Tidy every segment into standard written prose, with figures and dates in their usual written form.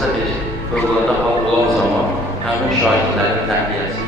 hansısa bir fövqəladə hal olan zaman həmin şagirdlərin təxliyəsidir.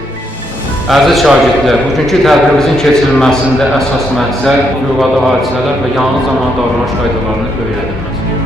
Əziz şagirdlər, bugünkü tədbirimizin keçirilməsində əsas məqsəd fövqəladə hadisələr və yanğın zamanı davranış qaydalarının öyrədilməsidir.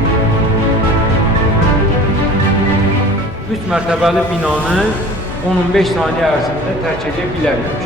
3 mərtəbəli binanı 10-15 saniyə ərzində tərk edə bilərik.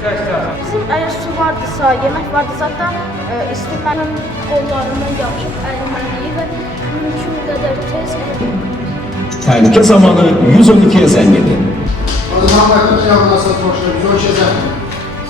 Bizim əgər su vardısa, yemək vardısa da istimənin qollarından yapışıb əyilməliyik və mümkün qədər tez Təhlükə zamanı 112-yə zəng edin.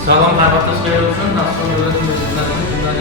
Salam, hərbatda söylüyorsun, nasıl oluyor, tümüzündən, tümüzündən,